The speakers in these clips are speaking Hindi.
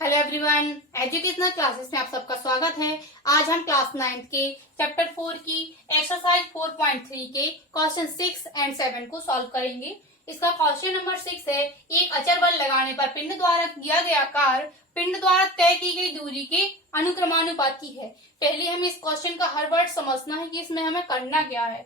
हेलो एवरीवन, एजुकेशनल क्लासेस में आप सबका स्वागत है। आज हम क्लास 9 के चैप्टर 4 की एक्सरसाइज 4.3 के क्वेश्चन 6 एंड 7 को सॉल्व करेंगे। इसका क्वेश्चन नंबर 6 है, एक अचर बल लगाने पर पिंड द्वारा किया गया कार्य पिंड द्वारा तय की गई दूरी के अनुक्रमानुपाती है। पहले हमें इस क्वेश्चन का हर वर्ड समझना है कि इसमें हमें करना क्या है।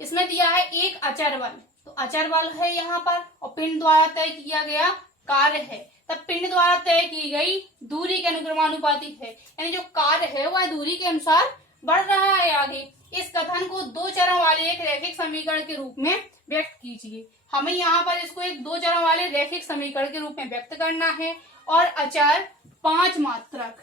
इसमें दिया है एक अचर बल, तो अचर बल है यहाँ पर और पिंड द्वारा तय किया गया कार्य है, तब पिंड द्वारा तय की गई दूरी के अनुक्रमानुपाती है, यानी जो कार्य है वह दूरी के अनुसार बढ़ रहा है आगे। इस कथन को दो चरों वाले एक रैखिक समीकरण के रूप में व्यक्त कीजिए। हमें यहाँ पर इसको एक दो चरों वाले रैखिक समीकरण के रूप में व्यक्त करना है और अचर 5 मात्रक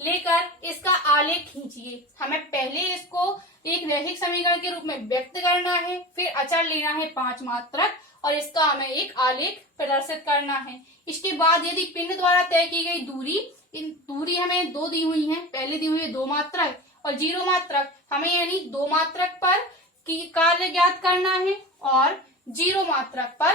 लेकर इसका आलेख खींचिए। हमें पहले इसको एक रैखिक समीकरण के रूप में व्यक्त करना है, फिर अचर लेना है 5 मात्रक और इसका हमें एक आलेख प्रदर्शित करना है। इसके बाद यदि पिंड द्वारा तय की गई दूरी, इन दूरी हमें दो दी हुई है, पहले दी हुई है 2 मात्रक और 0 मात्रक, हमें यानी 2 मात्रक पर की कार्य ज्ञात करना है और 0 मात्रक पर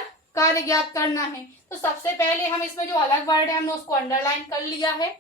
कार्य ज्ञात करना है। तो सबसे पहले हम इसमें जो अलग वर्ड है हमने उसको अंडरलाइन कर लिया है।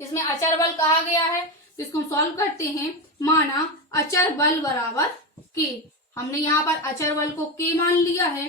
इसमें अचर बल कहा गया है, तो इसको हम सॉल्व करते हैं। माना अचर बल बराबर के, हमने यहाँ पर अचर बल को के मान लिया है।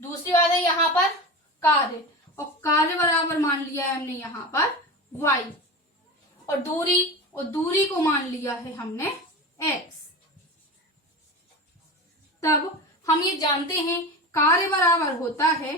दूसरी बात है यहाँ पर कार्य, और कार्य बराबर मान लिया है हमने यहाँ पर y, और दूरी को मान लिया है हमने x। तब हम ये जानते हैं कार्य बराबर होता है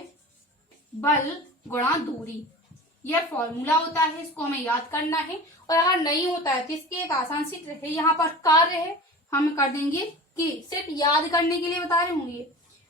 बल गुणा दूरी, यह फॉर्मूला होता है, इसको हमें याद करना है। और अगर नहीं होता है तो इसकी एक आसान सी ट्रिक है, यहाँ पर कार्य है हम कर देंगे कि, सिर्फ याद करने के लिए बता रहे होंगे।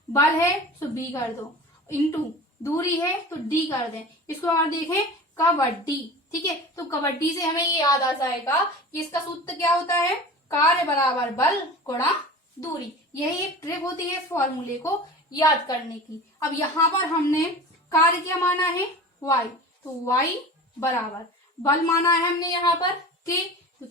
बल है तो b कर दो, इंटू दूरी है तो d कर दें। इसको अगर देखें कबड्डी, ठीक है, तो कबड्डी से हमें ये याद आ जाएगा कि इसका सूत्र क्या होता है, कार्य बराबर बल गुणा दूरी। यही एक ट्रिक होती है इस फॉर्मूले को याद करने की। अब यहाँ पर हमने कार्य क्या माना है y, तो y बराबर बल माना है हमने यहाँ पर k, तो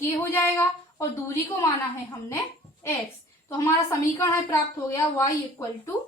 k हो जाएगा, और दूरी को माना है हमने x। तो हमारा समीकरण है प्राप्त हो गया y इक्वल टू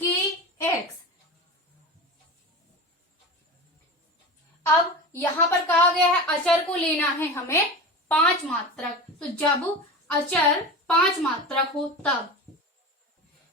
kx। अब यहाँ पर कहा गया है अचर को लेना है हमें 5 मात्रक, तो जब अचर 5 मात्रक हो तब,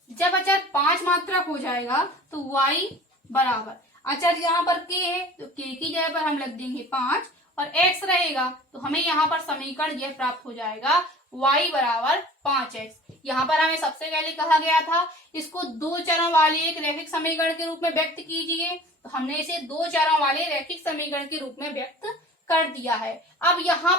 जब अचर 5 मात्रक हो जाएगा तो y बराबर, अचर यहाँ पर k है तो k की जगह पर हम लिख देंगे 5 और x रहेगा, तो हमें यहाँ पर समीकरण यह प्राप्त हो जाएगा y बराबर 5x। यहाँ पर हमें सबसे पहले कहा गया था इसको दो चरों वाले एक रैखिक समीकरण के रूप में व्यक्त कीजिए, तो हमने इसे दो चरों वाले रैखिक समीकरण के रूप में व्यक्त कर दिया है। अब यहाँ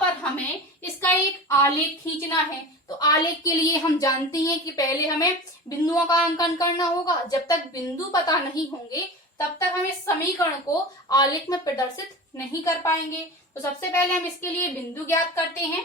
पर हमें इसका एक आलेख खींचना है, तो आलेख के लिए हम जानते हैं कि पहले हमें बिंदुओं का अंकन करना होगा। जब तक बिंदु पता नहीं होंगे तब तक हम इस समीकरण को आलेख में प्रदर्शित नहीं कर पाएंगे। तो सबसे पहले हम इसके लिए बिंदु ज्ञात करते हैं।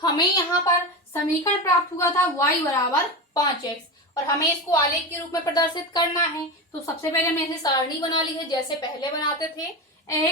हमें यहाँ पर समीकरण प्राप्त हुआ था y बराबर 5x और हमें इसको आलेख के रूप में प्रदर्शित करना है। तो सबसे पहले हमने ऐसे सारणी बना ली है जैसे पहले बनाते थे,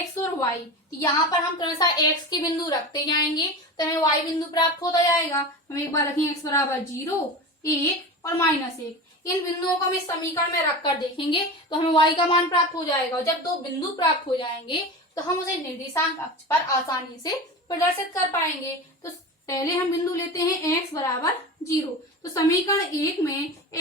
x और y। तो यहाँ पर हम क्रमशः x के बिंदु रखते जाएंगे तो हमें y बिंदु प्राप्त होता जाएगा। हम एक बार रखेंगे x बराबर 0, 1 और -1। इन बिंदुओं को हम इस समीकरण में रखकर देखेंगे तो हमें y का मान प्राप्त हो जाएगा। और जब दो बिंदु प्राप्त हो जाएंगे तो हम उसे निर्देशांक अक्ष पर आसानी से प्रदर्शित कर पाएंगे। तो पहले हम बिंदु लेते हैं x बराबर 0, तो समीकरण 1 में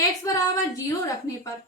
x बराबर 0 रखने पर,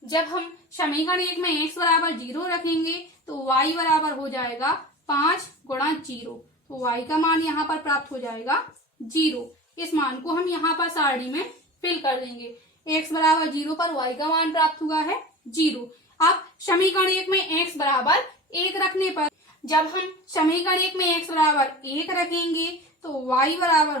जब हम समीकरण 1 में x बराबर 0 रखेंगे तो y बराबर हो जाएगा 5 गुणा 0, तो y का मान यहाँ पर प्राप्त हो जाएगा 0। इस मान को हम यहाँ पर सारणी में फिल कर देंगे। x बराबर 0 पर y का मान प्राप्त हुआ है 0। अब समीकरण 1 में x बराबर 1 रखने पर, जब हम समीकरण 1 में x बराबर 1 रखेंगे तो y बराबर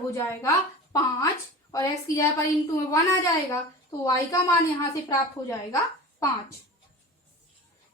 हो जाएगा 5 और x की जगह पर इंटू में 1 आ जाएगा, तो y का मान यहाँ से प्राप्त हो जाएगा 5।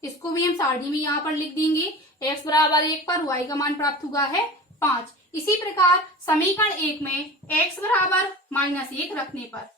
इसको भी हम सारणी में यहाँ पर लिख देंगे, x बराबर 1 पर y का मान प्राप्त हुआ है 5। इसी प्रकार समीकरण 1 में x बराबर -1 रखने पर,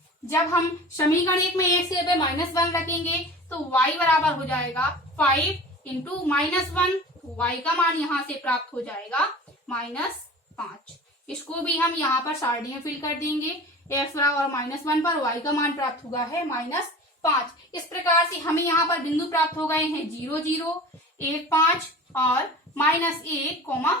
जब हम समीकरण 1 में x के जगह -1 रखेंगे तो y बराबर हो जाएगा 5 इंटू -1, y का मान यहाँ से प्राप्त हो जाएगा -5। इसको भी हम यहाँ पर सारणी में फिल कर देंगे। एक्स बराबर -1 पर y का मान प्राप्त हुआ है -5। इस प्रकार से हमें यहाँ पर बिंदु प्राप्त हो गए हैं 0 0 1 5 और -1,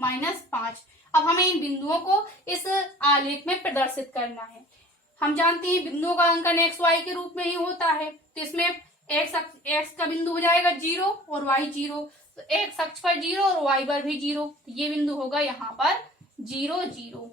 -5। अब हमें इन बिंदुओं को इस आलेख में प्रदर्शित करना है। हम जानते हैं बिंदुओं का अंकन एक्स वाई के रूप में ही होता है, तो इसमें एक्स का बिंदु हो जाएगा 0 और y 0, तो एक्स अक्ष पर 0 और y पर भी 0, तो ये बिंदु होगा यहाँ पर 0 0।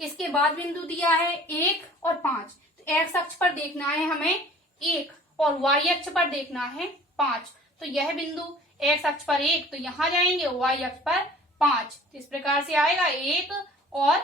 इसके बाद बिंदु दिया है 1 और 5, तो एक्स अक्ष पर देखना है हमें 1 और y अक्ष पर देखना है 5, तो यह बिंदु एक्स अक्ष पर 1 तो यहाँ जाएंगे, y अक्ष पर 5, तो इस प्रकार से आएगा 1 और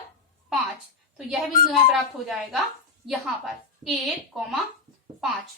5, तो यह बिंदु है प्राप्त हो जाएगा यहाँ पर 1, 5।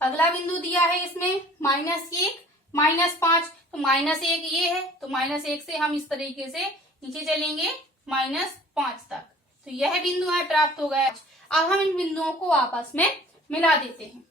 अगला बिंदु दिया है इसमें -1, -5, तो -1 ये है, तो -1 से हम इस तरीके से नीचे चलेंगे -5 तक, तो यह बिंदु है प्राप्त हो गया। अब हम इन बिंदुओं को आपस में मिला देते हैं।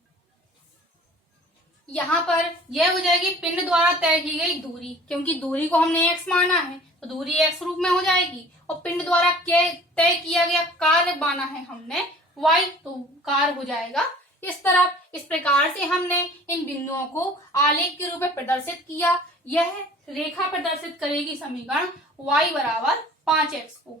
यहाँ पर यह हो जाएगी पिंड द्वारा तय की गई दूरी, क्योंकि दूरी को हमने x माना है तो दूरी x रूप में हो जाएगी, और पिंड द्वारा तय किया गया कार्य माना है हमने y, तो कार्य हो जाएगा इस तरफ। इस प्रकार से हमने इन बिंदुओं को आलेख के रूप में प्रदर्शित किया। यह रेखा प्रदर्शित करेगी समीकरण y बराबर 5x को।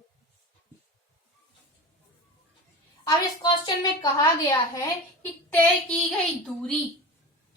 अब इस क्वेश्चन में कहा गया है कि तय की गई दूरी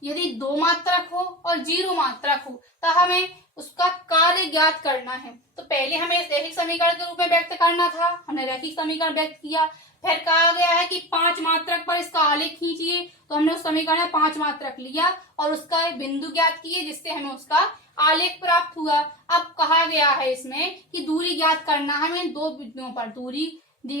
यदि 2 मात्रक हो और 0 मात्रक हो तो हमें उसका कार्य ज्ञात करना है। तो पहले हमें इस रैखिक समीकरण के रूप में व्यक्त करना था, हमने रैखिक समीकरण व्यक्त किया। फिर कहा गया है कि 5 मात्रक पर इसका आलेख खींचिए, तो हमने उस समीकरण में 5 मात्रक लिया और उसका बिंदु ज्ञात किए, जिससे हमें उसका आलेख प्राप्त हुआ। अब कहा गया है इसमें कि दूरी ज्ञात करना है हमें 2 बिंदुओं पर। दूरी दी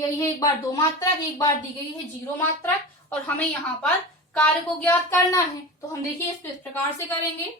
गई है एक बार 2 मात्रक, एक बार दी गई है 0 मात्रक, और हमें यहाँ पर कार्य को ज्ञात करना है। तो हम देखिए इस प्रकार से करेंगे।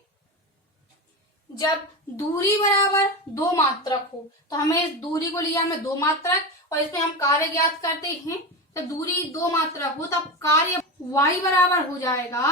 जब दूरी बराबर 2 मात्रक हो तो हमें इस दूरी को लिया हमें 2 मात्रक और इसमें हम कार्य ज्ञात करते हैं। तो दूरी 2 मात्रक हो तब कार्य y बराबर हो जाएगा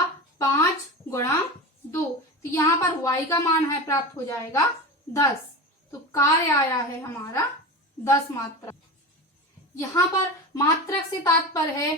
5 गुणा 2, तो यहाँ पर y का मान है प्राप्त हो जाएगा 10, तो कार्य आया है हमारा 10 मात्रक। यहाँ पर मात्रक से तात्पर्य है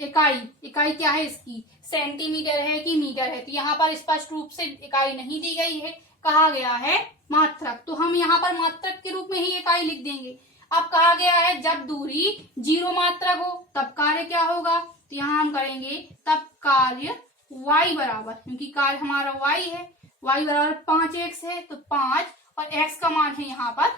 इकाई। इकाई क्या है इसकी, सेंटीमीटर है कि मीटर है, तो यहाँ पर स्पष्ट रूप से इकाई नहीं दी गई है, कहा गया है मात्रक, तो हम यहाँ पर मात्रक के रूप में ही इकाई लिख देंगे। अब कहा गया है जब दूरी 0 मात्रक हो तब कार्य क्या होगा, तो यहाँ हम करेंगे तब कार्य y बराबर, क्योंकि कार्य हमारा y है, y बराबर 5x है, तो 5 और x का मान है यहाँ पर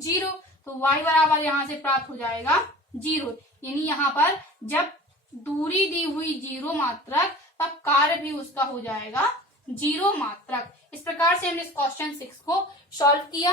0, तो y बराबर यहाँ से प्राप्त हो जाएगा 0। यानी यहाँ पर जब दूरी दी हुई 0 मात्रक तब कार्य भी उसका हो जाएगा 0 मात्रक। इस प्रकार से हमने इस क्वेश्चन 6 को सॉल्व किया।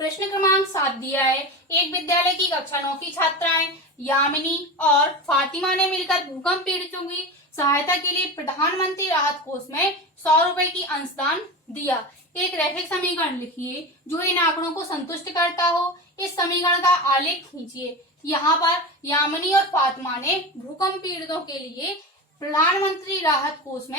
प्रश्न क्रमांक 7 दिया है, एक विद्यालय की कक्षा 9 की छात्राएं यामिनी और फातिमा ने मिलकर भूकंप पीड़ितों की सहायता के लिए प्रधानमंत्री राहत कोष में 100 रुपए की अंशदान दिया। एक रैखिक समीकरण लिखिए जो इन आंकड़ों को संतुष्ट करता हो। इस समीकरण का आलेख खींचिए। यहाँ पर यामिनी और फातिमा ने भूकंप पीड़ितों के लिए प्रधानमंत्री राहत कोष में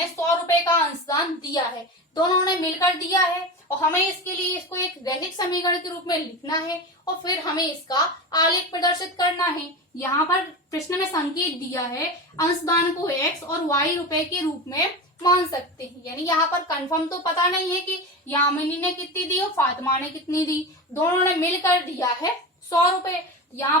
100 रुपए का अंशदान दिया है, दोनों ने मिलकर दिया है, और हमें इसके लिए इसको एक रैखिक समीकरण के रूप में लिखना है और फिर हमें इसका आलेख प्रदर्शित करना है। यहाँ पर प्रश्न में संकेत दिया है अंशदान को x और y रुपए के रूप में मान सकते हैं, यानी यहाँ पर कंफर्म तो पता नहीं है कि यामिनी ने कितनी दी और फातिमा ने कितनी दी, दोनों ने मिलकर दिया है 100 रुपए। यहाँ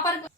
पर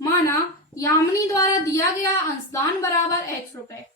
माना यामिनी द्वारा दिया गया अंशदान बराबर x रुपए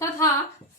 तथा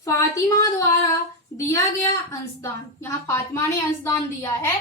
फातिमा द्वारा दिया गया अंशदान, यहाँ फातिमा ने अंशदान दिया है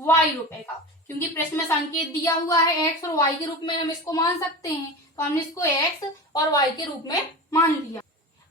y रुपए का, क्योंकि प्रश्न में संकेत दिया हुआ है x और y के रूप में हम इसको मान सकते हैं, तो हमने इसको x और y के रूप में मान लिया।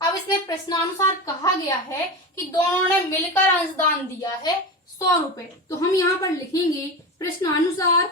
अब इसमें प्रश्नानुसार कहा गया है कि दोनों ने मिलकर अंशदान दिया है 100 रुपए, तो हम यहाँ पर लिखेंगे प्रश्नानुसार,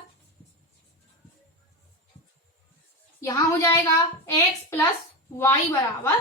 यहाँ हो जाएगा x प्लस y बराबर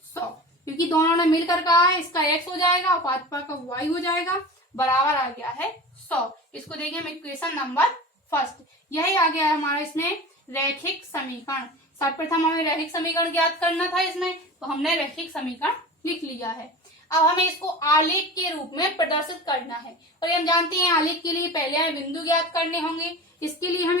100, क्योंकि दोनों ने मिलकर कहा है, इसका x हो जाएगा और फातिमा का y हो जाएगा, बराबर आ गया है 100। इसको देखिए हम इक्वेशन नंबर फर्स्ट, यही आ गया है हमारा इसमें रैखिक समीकरण। सर्वप्रथम हमें रैखिक समीकरण ज्ञात करना था इसमें, तो हमने रैखिक समीकरण लिख लिया है। अब हमें इसको आलेख के रूप में प्रदर्शित करना है और हम जानते हैं आलेख के लिए पहले हमें बिंदु ज्ञात करने होंगे। इसके लिए हम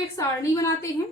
एक सारणी बनाते हैं।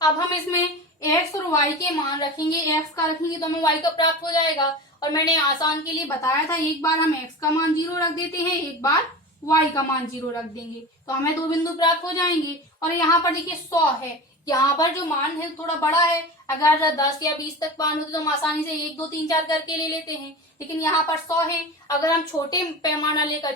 अब हम इसमें x और y के मान रखेंगे। x का रखेंगे तो हमें y का प्राप्त हो जाएगा और मैंने आसान के लिए बताया था एक बार हम x का मान 0 रख देते हैं, एक बार y का मान 0 रख देंगे तो हमें दो बिंदु प्राप्त हो जाएंगे। और यहाँ पर देखिए 100 है, यहाँ पर जो मान है थोड़ा बड़ा है। अगर 10 या 20 तक मान होते तो हम आसानी से 1 2 3 4 करके ले लेते हैं, लेकिन यहाँ पर 100 है। अगर हम छोटे पैमाना लेकर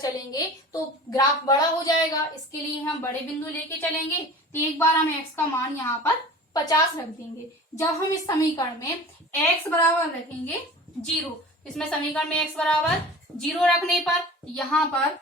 चलेंगे तो ग्राफ बड़ा हो जाएगा, इसके लिए हम बड़े बिंदु लेके चलेंगे। तो एक बार हम x का मान यहाँ पर 50 रख देंगे। जब हम इस समीकरण में x बराबर रखेंगे 0, इसमें समीकरण में x बराबर 0 रखने पर यहाँ पर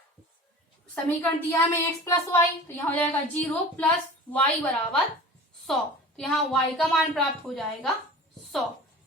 समीकरण दिया है हमें x प्लस वाई, तो यहाँ हो जाएगा 0 प्लस वाई बराबर 100। तो यहाँ y का मान प्राप्त हो जाएगा 100।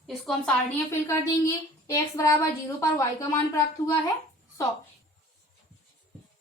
इसको हम सारणी में फिल कर देंगे। x बराबर 0 पर y का मान प्राप्त हुआ है 100।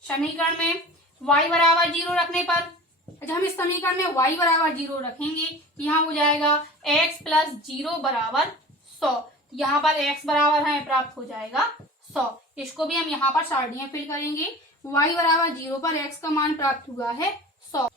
समीकरण में y बराबर 0 रखने पर जब हम इस समीकरण में y बराबर 0 रखेंगे यहाँ हो जाएगा x प्लस 0 बराबर 100। यहाँ पर x बराबर हमें प्राप्त हो जाएगा 100। इसको भी हम यहाँ पर सारणी में फिल करेंगे। y बराबर 0 पर x का मान प्राप्त हुआ है 100।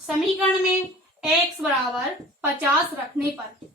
समीकरण में x बराबर 50 रखने पर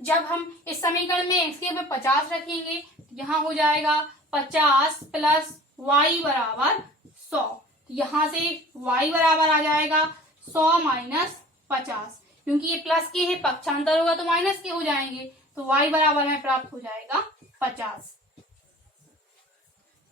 जब हम इस समीकरण में x के ऊपर 50 रखेंगे यहाँ हो जाएगा 50 प्लस y बराबर 100। यहाँ से y बराबर आ जाएगा 100 माइनस 50, क्योंकि ये प्लस के है, पक्षांतर होगा तो माइनस के हो जाएंगे। तो y बराबर हमें प्राप्त हो जाएगा 50।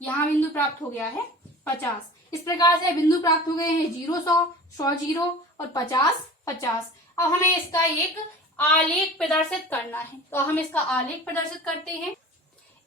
यहाँ बिंदु प्राप्त हो गया है 50। इस प्रकार से बिंदु प्राप्त हो गए हैं 0 100 100 0 और 50 50। अब हमें इसका एक आलेख प्रदर्शित करना है, तो हम इसका आलेख प्रदर्शित करते हैं।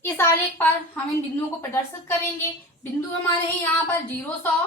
इस आलेख पर हम इन बिंदुओं को प्रदर्शित करेंगे। बिंदु हमारे हैं यहाँ पर 0 100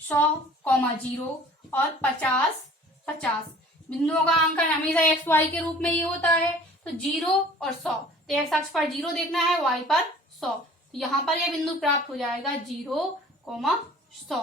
100 0 और 50 50। बिंदुओं का अंकन हमेशा एक्स वाई के रूप में ही होता है, तो 0 और 100। तो एक्स अक्ष पर 0 देखना है, वाई पर 100। तो यहाँ पर यह बिंदु प्राप्त हो जाएगा 0 100।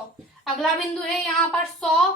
अगला बिंदु है यहाँ पर 100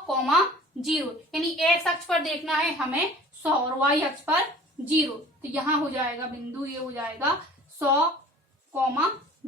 0, यानी एक्स अक्ष पर देखना है हमें 100 और वाई अक्ष पर 0। तो यहाँ हो जाएगा बिंदु, ये हो जाएगा 100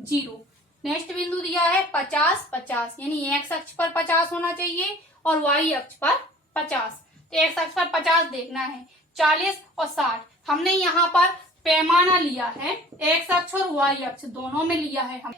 0। नेक्स्ट बिंदु दिया है 50 50, यानी एक्स अक्ष पर 50 होना चाहिए और वाई अक्ष पर 50। तो एक्स अक्ष पर 50 देखना है। 40 और 60 हमने यहाँ पर पैमाना लिया है, एक्स अक्ष और वाई अक्ष दोनों में लिया है हम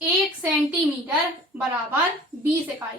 1 सेंटीमीटर बराबर 20 इकाई।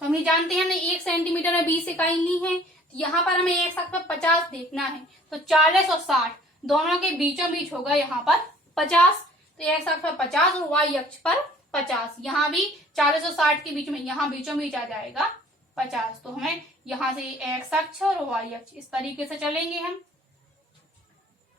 तो हम ये जानते हैं हमने 1 सेंटीमीटर में 20 इकाई ली है। तो यहाँ पर हमें एक्स अक्ष पर 50 देखना है, तो 40 और 60 दोनों के बीचों बीच होगा यहाँ पर 50। तो एक्स अक्ष पर 50 और वाई अक्ष पर 50, यहाँ भी 40 और 60 के बीच में, यहाँ बीचों बीच आ जाएगा 50। तो हमें यहाँ से एक्स अक्ष और वाई अक्ष इस तरीके से चलेंगे हम,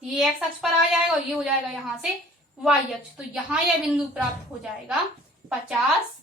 ये एक्स अक्ष पर आ जाएगा और ये हो जाएगा यहाँ से वाई अक्ष। तो यहाँ यह बिंदु प्राप्त हो जाएगा 50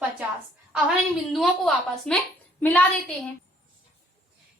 50। अब हम इन बिंदुओं को आपस में मिला देते हैं।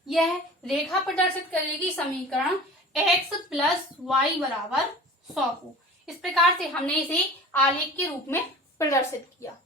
यह रेखा प्रदर्शित करेगी समीकरण x प्लस वाई बराबर 100 को। इस प्रकार से हमने इसे आलेख के रूप में प्रदर्शित किया।